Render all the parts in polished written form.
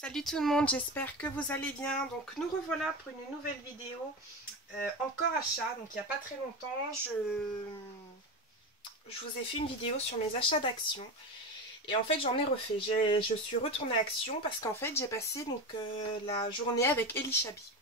Salut tout le monde, j'espère que vous allez bien. Donc nous revoilà pour une nouvelle vidéo, encore achat. Donc il n'y a pas très longtemps, je vous ai fait une vidéo sur mes achats d'Action. Et en fait j'en ai refait, je suis retournée à Action parce qu'en fait j'ai passé la journée avec Elie Chabi.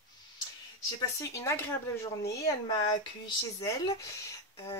J'ai passé une agréable journée, elle m'a accueillie chez elle.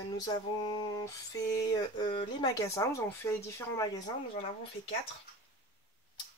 Nous avons fait les magasins, nous avons fait les différents magasins, nous en avons fait 4.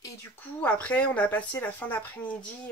Et du coup, après, on a passé la fin d'après-midi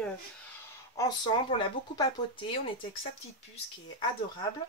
ensemble. On a beaucoup papoté. On était avec sa petite puce qui est adorable.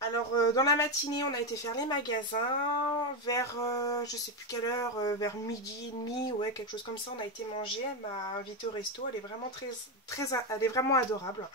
Alors, dans la matinée, on a été faire les magasins. Vers, je sais plus quelle heure, vers midi et demi, ouais, quelque chose comme ça, on a été manger. Elle m'a invité au resto. Elle est vraiment elle est vraiment adorable.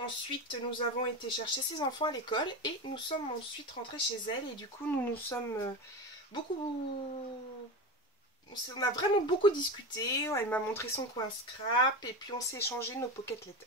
Ensuite, nous avons été chercher ses enfants à l'école et nous sommes ensuite rentrés chez elle. Et du coup, nous nous sommes on a vraiment beaucoup discuté, elle m'a montré son coin scrap et puis on s'est échangé nos pocket letters.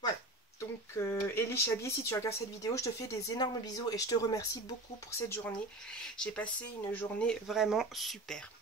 Voilà, donc Elie Chabi, si tu regardes cette vidéo, je te fais des énormes bisous et je te remercie beaucoup pour cette journée. J'ai passé une journée vraiment super.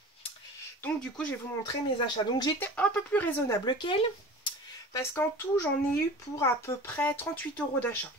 Donc du coup, je vais vous montrer mes achats. Donc j'étais un peu plus raisonnable qu'elle, parce qu'en tout, j'en ai eu pour à peu près 38 € d'achat.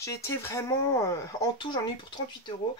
J'ai été vraiment... en tout, j'en ai eu pour 38 €.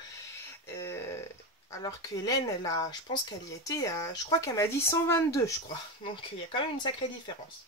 Alors que Hélène, je pense qu'elle y était, je crois qu'elle m'a dit 122, je crois. Donc il y a quand même une sacrée différence.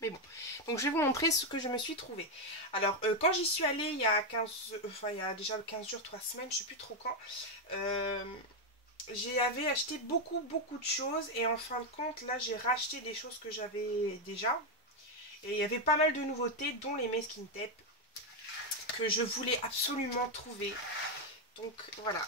Mais bon, donc je vais vous montrer ce que je me suis trouvé. Alors, quand j'y suis allée, il y a il y a déjà 15 jours, 3 semaines, je sais plus trop quand, j'avais acheté beaucoup de choses. Et en fin de compte, là, j'ai racheté des choses que j'avais déjà. Et il y avait pas mal de nouveautés, dont les Masking Tape, que je voulais absolument trouver. Donc voilà.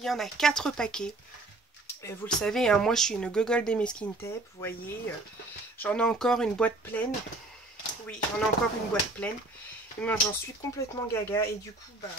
Il y en a 4 paquets. Vous le savez, hein, moi je suis une gogole des Masking Tape. Vous voyez, j'en ai encore une boîte pleine. Oui, j'en ai encore une boîte pleine. Et moi j'en suis complètement gaga. Et du coup, bah,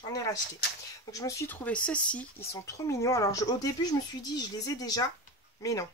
j'en ai racheté. Donc je me suis trouvé ceux-ci. Ils sont trop mignons. Alors au début, je me suis dit, je les ai déjà. Mais non,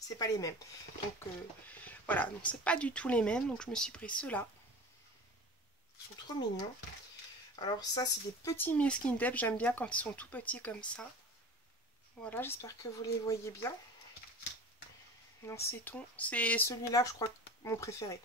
c'est pas les mêmes. Donc voilà, donc c'est pas du tout les mêmes. Donc je me suis pris ceux-là. Ils sont trop mignons. Alors ça, c'est des petits Masking Tape. J'aime bien quand ils sont tout petits comme ça. Voilà, j'espère que vous les voyez bien. Non, c'est tout. C'est celui-là, je crois, mon préféré.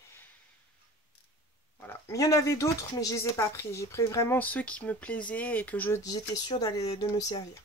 Voilà. Il y en avait d'autres, mais je les ai pas pris. J'ai pris vraiment ceux qui me plaisaient et que j'étais sûre de me servir.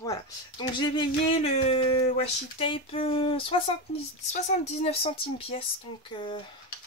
Voilà. Donc j'ai payé le washi tape 79 centimes pièce. Donc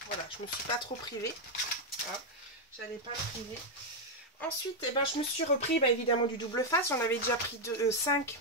voilà, je me suis pas trop privée. Hein. J'allais pas me priver. Ensuite, eh ben, je me suis repris évidemment du double face. J'en avais déjà pris 5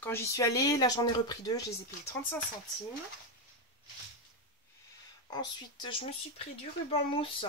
quand j'y suis allée. Là, j'en ai repris 2. Je les ai payés 35 centimes. Ensuite, je me suis pris du ruban mousse.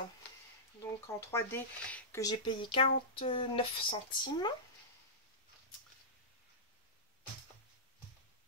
Donc en 3D que j'ai payé 49 centimes.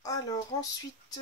Alors ensuite,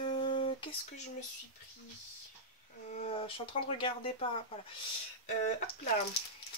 qu'est-ce que je me suis pris? Je suis en train de regarder par... Voilà. Hop là.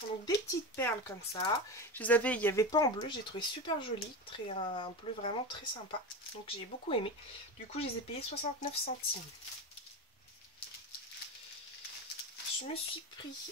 Donc des petites perles comme ça. Il n'y avait pas en bleu, j'ai trouvé super joli. Un bleu vraiment très sympa. Donc j'ai beaucoup aimé. Du coup, je les ai payés 69 centimes. Je me suis pris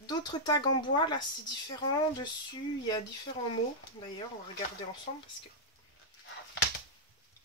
d'autres tags en bois. Là, c'est différent. Dessus, il y a différents mots. D'ailleurs, on va regarder ensemble parce que...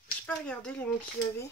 Je n'ai pas regardé les mots qu'il y avait.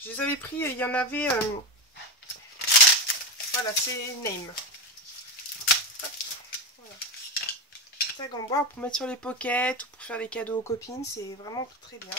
Je les avais pris, il y en avait... Voilà, c'est name. Hop, voilà. Tag en bois pour mettre sur les pockets ou pour faire des cadeaux aux copines. C'est vraiment très bien.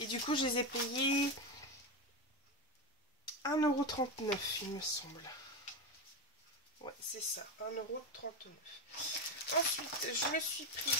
Et du coup, je les ai payés 1,39 €, il me semble. Ouais, c'est ça, 1,39 €. Ensuite, je me suis pris...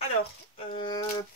Alors,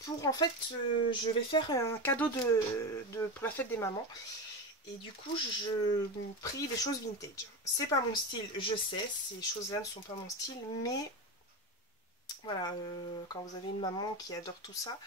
pour en fait, je vais faire un cadeau pour la fête des mamans. Et du coup, je me pris des choses vintage. C'est pas mon style, je sais, ces choses-là ne sont pas mon style, mais voilà, quand vous avez une maman qui adore tout ça,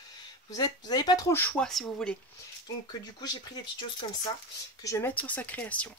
vous n'avez pas trop le choix si vous voulez. Donc du coup, j'ai pris des petites choses comme ça que je vais mettre sur sa création.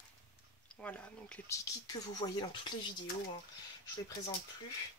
Voilà, donc les petits kits que vous voyez dans toutes les vidéos, hein, je ne les présente plus.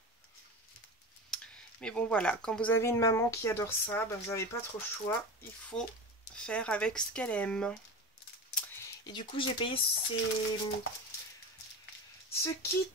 Mais bon voilà, quand vous avez une maman qui adore ça, ben, vous n'avez pas trop le choix, il faut faire avec ce qu'elle aime. Et du coup, j'ai payé ce kit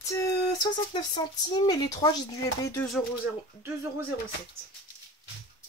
69 centimes et les 3, j'ai dû les payer 2,07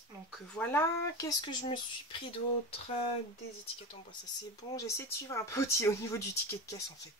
€. Donc voilà, qu'est-ce que je me suis pris d'autre? Des étiquettes en bois, ça c'est bon. J'essaie de suivre un peu au niveau du ticket de caisse en fait.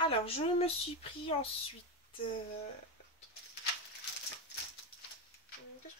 Alors, je me suis pris ensuite... qu'est-ce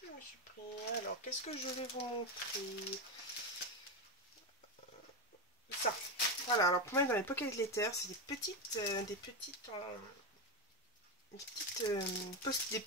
que je me suis pris? Alors, qu'est-ce que je vais vous montrer? Ça. Voilà, alors pour mettre dans les pocket letters, c'est des petites... des petits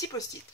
post-it.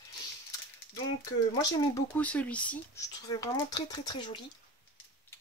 Donc, moi j'aimais beaucoup celui-ci. Je trouvais vraiment très très très joli.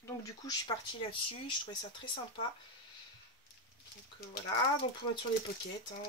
Donc du coup, je suis partie là-dessus. Je trouvais ça très sympa. Donc voilà, donc pour mettre sur les pockets, hein,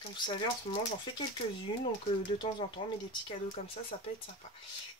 comme vous savez en ce moment j'en fais quelques-unes, donc de temps en temps, mais des petits cadeaux comme ça peut être sympa.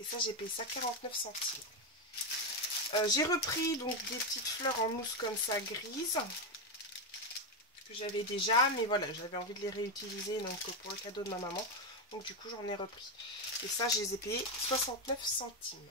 Et ça j'ai payé ça 49 centimes. J'ai repris donc des petites fleurs en mousse comme ça grises, que j'avais déjà, mais voilà, j'avais envie de les réutiliser donc pour le cadeau de ma maman, donc du coup j'en ai repris. Et ça je les ai payés 69 centimes.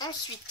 Ensuite,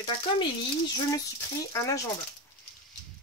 et bien comme Ellie, je me suis pris un agenda.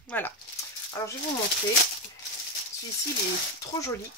Voilà. Alors je vais vous montrer. Celui-ci il est trop joli.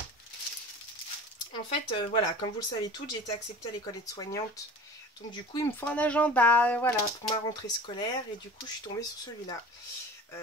En fait, voilà, comme vous le savez toutes, j'ai été acceptée à l'école aide-soignante. Donc du coup, il me faut un agenda, voilà, pour ma rentrée scolaire. Et du coup, je suis tombée sur celui-là.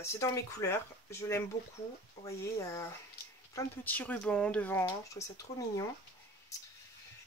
C'est dans mes couleurs. Je l'aime beaucoup. Vous voyez, il y a plein de petits rubans devant. Je trouve ça trop mignon.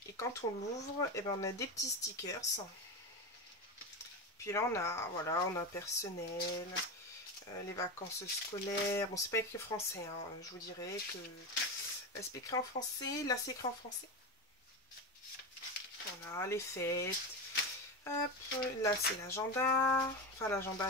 Et quand on l'ouvre, eh ben, on a des petits stickers. Puis là, on a, voilà, on a personnel, les vacances scolaires. Bon, c'est pas écrit français, hein. Je vous dirais que là, c'est écrit en français. Là, c'est écrit en français. Voilà, les fêtes. Hop, là, c'est l'agenda. Enfin, l'agenda,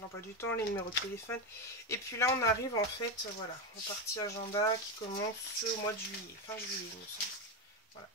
l'emploi du temps, les numéros de téléphone. Et puis là, on arrive en fait, voilà, au parti agenda qui commence au mois de juillet. Fin juillet, il me semble. Voilà.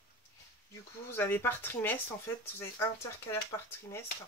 Du coup, vous avez par trimestre, en fait, vous avez intercalaire par trimestre.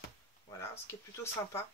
Voilà, ce qui est plutôt sympa.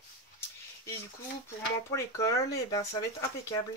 Et du coup, pour moi, pour l'école, et ben, ça va être impeccable.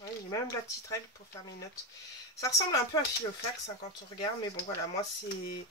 Ouais, il y a même la petite règle pour faire mes notes. Ça ressemble un peu à Filofax hein, quand on regarde, mais bon, voilà, moi, c'est...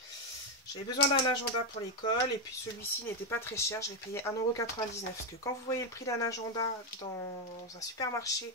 J'avais besoin d'un agenda pour l'école, et puis celui-ci n'était pas très cher, je l'ai payé 1,99 €. Parce que quand vous voyez le prix d'un agenda dans un supermarché,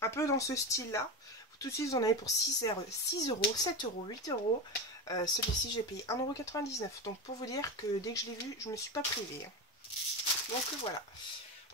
un peu dans ce style-là, tout de suite, vous en avez pour 6 €, 7 €, 8 €. Celui-ci, j'ai payé 1,99 €. Donc, pour vous dire que dès que je l'ai vu, je ne me suis pas privée. Donc, voilà.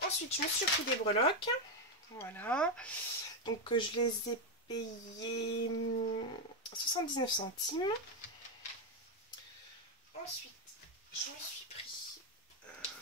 Ensuite, je me suis pris des breloques. Voilà. Donc, je les ai payés 79 centimes. Ensuite, je me suis pris...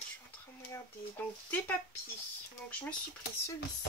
je suis en train de regarder. Donc, des papiers. Donc, je me suis pris celui-ci.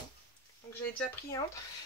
Donc, j'avais déjà pris un.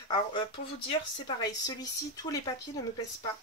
Alors, pour vous dire, c'est pareil. Celui-ci, tous les papiers ne me plaisent pas.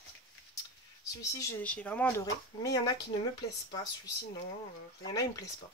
Celui-ci, j'ai vraiment adoré. Mais il y en a qui ne me plaisent pas. Celui-ci, non. Il y en a, ils ne me plaisent pas.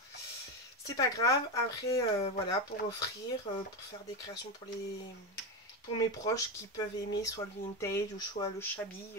C'est pas grave. Après, voilà, pour offrir, pour faire des créations pour mes proches qui peuvent aimer soit le vintage ou soit le shabby.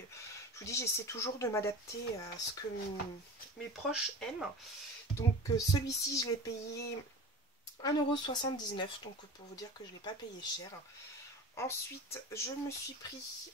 Je vous dis, j'essaie toujours de m'adapter à ce que mes proches aiment. Donc, celui-ci, je l'ai payé 1,79 €. Donc, pour vous dire que je ne l'ai pas payé cher. Ensuite, je me suis pris,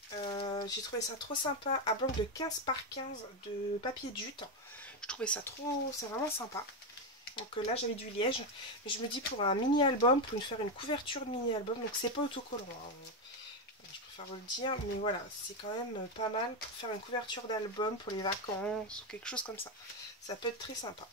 j'ai trouvé ça trop sympa, un bloc de 15 par 15 de papier jute. Je trouvais ça trop, c'est vraiment sympa. Donc là, j'avais du liège. Mais je me dis pour un mini-album, pour faire une couverture de mini-album, donc c'est pas autocollant, hein. Je préfère vous le dire, mais voilà, c'est quand même pas mal pour faire une couverture d'album pour les vacances ou quelque chose comme ça. Ça peut être très sympa.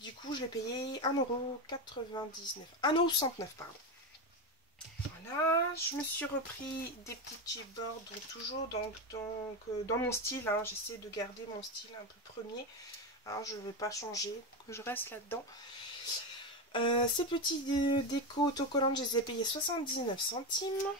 Du coup, je vais payer 1,99 €. 1,69 €, pardon. Voilà, je me suis repris des petits chipboards, donc toujours dans mon style, hein. J'essaie de garder mon style un peu premier, hein, je ne vais pas changer, que je reste là-dedans. Ces petits déco autocollants, je les ai payés 79 centimes.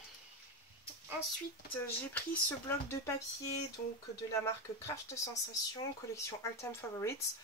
Ensuite, j'ai pris ce bloc de papier donc de la marque Craft Sensation, collection All Time Favorites.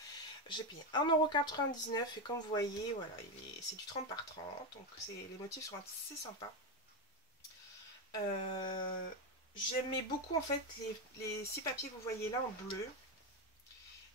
J'ai payé 1,99 € et comme vous voyez, voilà, c'est du 30 par 30, donc les motifs sont assez sympas. J'aimais beaucoup en fait les 6 papiers que vous voyez là en bleu.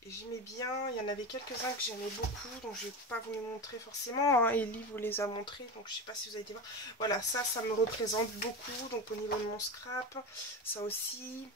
Et j'aimais bien, il y en avait quelques-uns que j'aimais beaucoup, donc je n'ai pas voulu montrer forcément, hein. Ellie vous les a montrés, donc je ne sais pas si vous avez été voir. Voilà, ça me représente beaucoup, donc au niveau de mon scrap, ça aussi,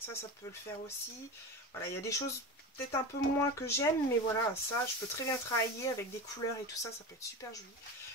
ça peut le faire aussi. Voilà, il y a des choses peut-être un peu moins que j'aime, mais voilà, ça, je peux très bien travailler avec des couleurs et tout ça, ça peut être super joli.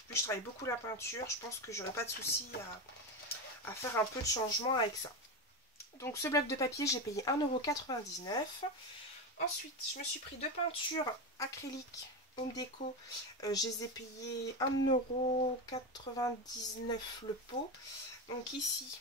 Puis je travaille beaucoup la peinture, je pense que j'aurai pas de souci à faire un peu de changement avec ça. Donc ce bloc de papier, j'ai payé 1,99 €. Ensuite, je me suis pris 2 peintures acryliques Home Déco. Je les ai payées 1,99 € le pot. Donc ici,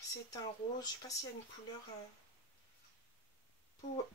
c'est un rose. Je ne sais pas s'il y a une couleur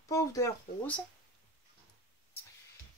powder rose.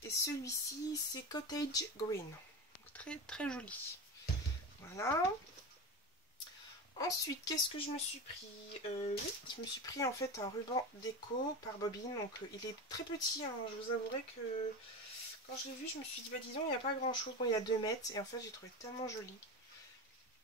Et celui-ci, c'est Cottage Green. Donc, très très joli. Voilà. Ensuite, qu'est-ce que je me suis pris? Je me suis pris en fait un ruban déco par Bobine. Donc il est très petit, hein. Je vous avouerai que quand je l'ai vu, je me suis dit, bah dis donc, il n'y a pas grand chose. Bon, il y a 2 mètres et en fait, j'ai trouvé tellement joli.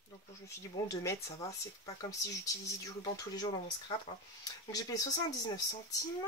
Donc je me suis dit, bon, 2 mètres, ça va. C'est pas comme si j'utilisais du ruban tous les jours dans mon scrap, hein. Donc j'ai payé 79 centimes.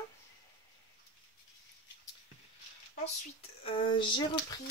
Ensuite, j'ai repris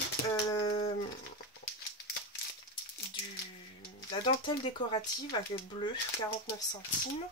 la dentelle décorative avec bleu, 49 centimes.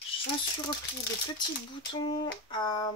Je me suis repris des petits boutons à...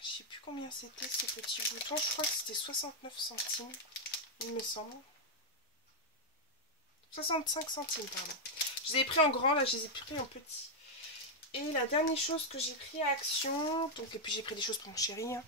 Je sais plus combien c'était ces petits boutons. Je crois que c'était 69 centimes, il me semble. 65 centimes, pardon. Je les ai pris en grand, là je les ai pris en petit. Et la dernière chose que j'ai pris à Action, donc, et puis j'ai pris des choses pour mon chéri, hein,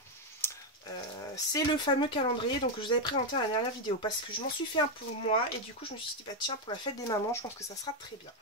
c'est le fameux calendrier donc, que je vous avais présenté dans la dernière vidéo. Parce que je m'en suis fait un pour moi et du coup je me suis dit, bah tiens, pour la fête des mamans, je pense que ça sera très bien.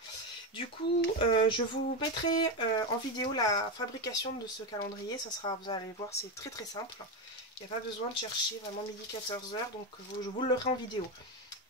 Du coup, je vous mettrai en vidéo la fabrication de ce calendrier. Ça sera, vous allez voir, c'est très très simple. Il n'y a pas besoin de chercher vraiment midi 14 h, donc je vous l'aurai en vidéo.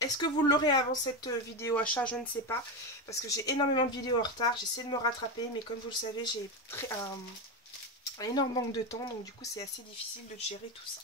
Est-ce que vous l'aurez avant cette vidéo achat? Je ne sais pas. Parce que j'ai énormément de vidéos en retard. J'essaie de me rattraper. Mais comme vous le savez, j'ai un énorme manque de temps. Donc du coup, c'est assez difficile de gérer tout ça.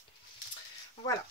Voilà.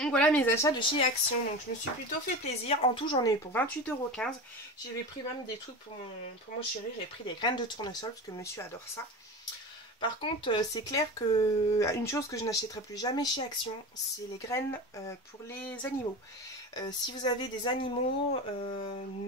Donc voilà mes achats de chez Action. Donc je me suis plutôt fait plaisir. En tout, j'en ai eu pour 28,15 €. J'avais pris même des trucs pour mon chéri. J'avais pris des graines de tournesol parce que monsieur adore ça. Par contre, c'est clair que une chose que je n'achèterai plus jamais chez Action, c'est les graines pour les animaux. Si vous avez des animaux,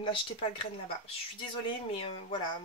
n'achetez pas de graines là-bas. Je suis désolée, mais voilà,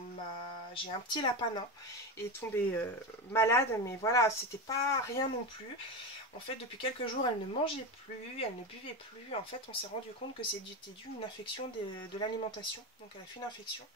j'ai un petit lapin nain et est tombé malade, mais voilà, c'était pas rien non plus. En fait, depuis quelques jours, elle ne mangeait plus, elle ne buvait plus. En fait, on s'est rendu compte que c'était dû à une infection de l'alimentation. Donc, elle a fait une infection.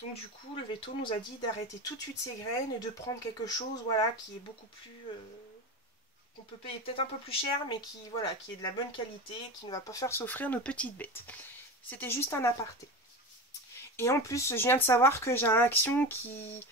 Donc, du coup, le veto nous a dit d'arrêter tout de suite ses graines et de prendre quelque chose, voilà, qui est beaucoup plus... qu'on peut payer peut-être un peu plus cher, mais qui, voilà, qui est de la bonne qualité, qui ne va pas faire souffrir nos petites bêtes. C'était juste un aparté. Et en plus, je viens de savoir que j'ai un Action qui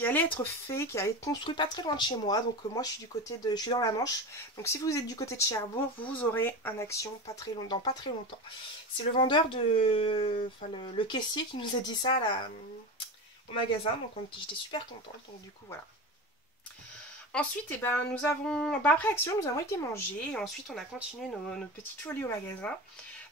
allait être fait, qui allait être construit pas très loin de chez moi. Donc moi, je suis dans la Manche. Donc si vous êtes du côté de Cherbourg, vous aurez un Action dans pas très longtemps. C'est le vendeur enfin le caissier qui nous a dit ça au magasin. Donc j'étais super contente. Donc du coup, voilà. Ensuite, nous avons... après Action, nous avons été manger. Et ensuite, on a continué nos petites folies au magasin.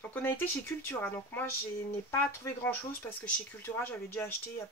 Donc, on a été chez Cultura. Donc, moi, je n'ai pas trouvé grand-chose parce que chez Cultura, j'avais déjà acheté il y a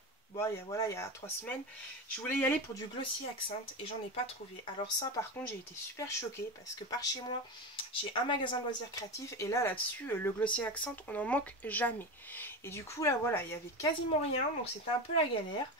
3 semaines. Je voulais y aller pour du glossier accent et j'en ai pas trouvé. Alors ça, par contre, j'ai été super choquée parce que par chez moi, j'ai un magasin de loisirs créatifs. Et là-dessus, le glossier accent, on n'en manque jamais. Et du coup, là, voilà, il y avait quasiment rien. Donc, c'était un peu la galère.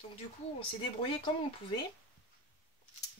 Donc, du coup, on s'est débrouillé comme on pouvait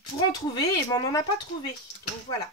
pour en trouver, et on n'en a pas trouvé. Donc voilà.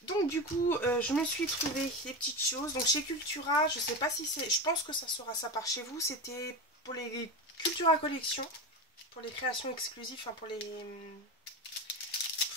Donc du coup, je me suis trouvé des petites choses. Donc chez Cultura, je sais pas si c'est... Je pense que ça sera ça par chez vous. C'était pour les Cultura Collection. Pour les créations exclusives, enfin pour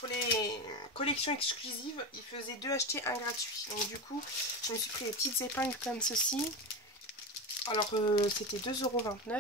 les collections exclusives. Ils faisaient 2 achetés, 1 gratuit. Donc du coup, je me suis pris des petites épingles comme ceci. Alors c'était 2,29 €.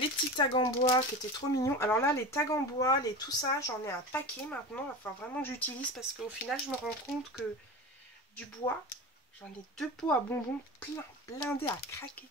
Les petits tags en bois qui étaient trop mignons. Alors là, les tags en bois, tout ça, j'en ai un paquet maintenant. Enfin, vraiment que j'utilise parce qu'au final, je me rends compte que du bois, j'en ai 2 pots à bonbons blindés à craquer.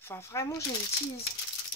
Enfin, vraiment, je les utilise.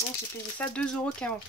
Donc, j'ai payé ça 2,49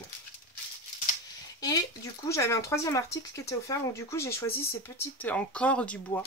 €. Et du coup, j'avais un 3e article qui était offert. Donc, du coup, j'ai choisi ces petites encore du bois.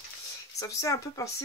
Ça faisait un peu penser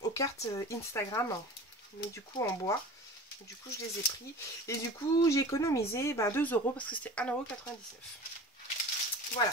aux cartes Instagram, mais du coup en bois. Du coup, je les ai pris. Et du coup, j'ai économisé 2 € parce que c'était 1,99 €. Voilà.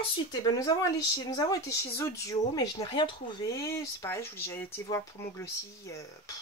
Ensuite, nous avons été chez Zodio, mais je n'ai rien trouvé. C'est pareil, j'ai été voir pour mon glossy.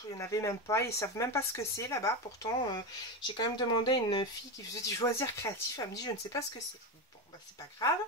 Il n'y en avait même pas. Ils ne savent même pas ce que c'est là-bas. Pourtant, j'ai quand même demandé à une fille qui faisait du loisir créatif. Elle me dit, je ne sais pas ce que c'est. Bon, c'est pas grave.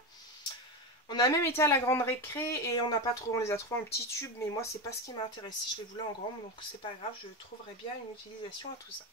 On a même été à la grande récré et on n'a pas trouvé, on les a trouvés en petits tubes, mais moi c'est pas ce qui m'a intéressé, je les voulais en grand, donc c'est pas grave, je trouverai bien une utilisation à tout ça.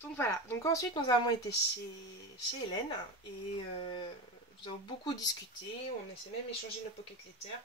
Donc voilà, donc ensuite nous avons été chez Hélène et nous avons beaucoup discuté, on s'est même échangé nos pocket letters.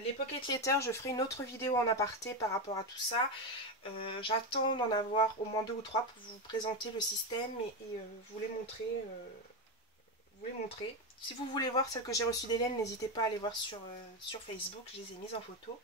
Les pocket letters, je ferai une autre vidéo en aparté par rapport à tout ça. J'attends d'en avoir au moins 2 ou 3 pour vous présenter le système et vous les montrer. Si vous voulez voir celles que j'ai reçues d'Hélène, n'hésitez pas à aller voir sur Facebook, je les ai mises en photo.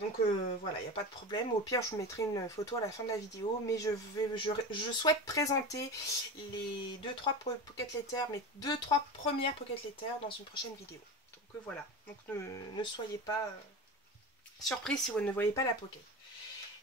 Donc voilà, il n'y a pas de problème. Au pire, je vous mettrai une photo à la fin de la vidéo. Mais je souhaite présenter les 2-3 pocket letters, mes 2-3 premières pocket letters dans une prochaine vidéo. Donc voilà, donc ne soyez pas surpris si vous ne voyez pas la pocket.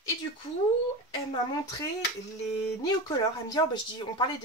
Et du coup, elle m'a montré les Neocolor. Elle me dit, oh, bah, on parlait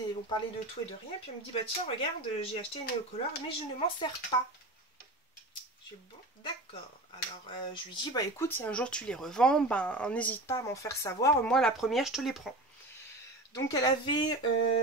de tout et de rien. Puis elle me dit, bah tiens, regarde, j'ai acheté les Neocolor, mais je ne m'en sers pas. Je dis, bon, d'accord. Alors, je lui dis, bah écoute, si un jour tu les revends, ben n'hésite pas à m'en faire savoir. Moi, la première, je te les prends. Donc, elle avait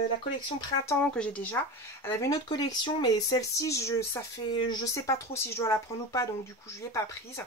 la collection printemps que j'ai déjà. Elle avait une autre collection, mais celle-ci, je sais pas trop si je dois la prendre ou pas. Donc, du coup, je ne l'ai pas prise.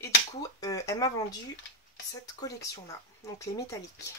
Et du coup, elle m'a vendu cette collection-là. Donc, les métalliques.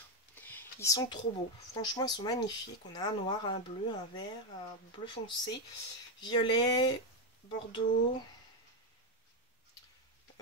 Ils sont trop beaux. Franchement, ils sont magnifiques. On a un noir, un bleu, un vert, un bleu foncé, violet, bordeaux,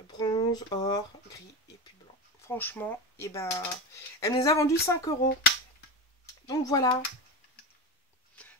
bronze, or, gris et puis blanc. Franchement, et ben, elle me les a vendus 5 €. Donc voilà.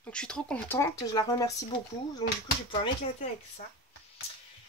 Donc je suis trop contente, je la remercie beaucoup. Donc du coup, je vais pouvoir m'éclater avec ça.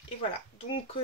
Et voilà. Donc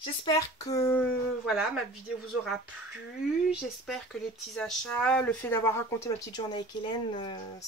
j'espère que voilà, ma vidéo vous aura plu. J'espère que les petits achats, le fait d'avoir raconté ma petite journée avec Hélène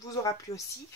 vous aura plu aussi.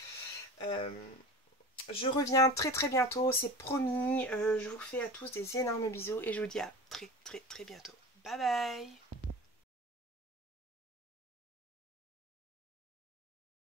Je reviens très très bientôt, c'est promis. Je vous fais à tous des énormes bisous et je vous dis à très très très bientôt. Bye bye.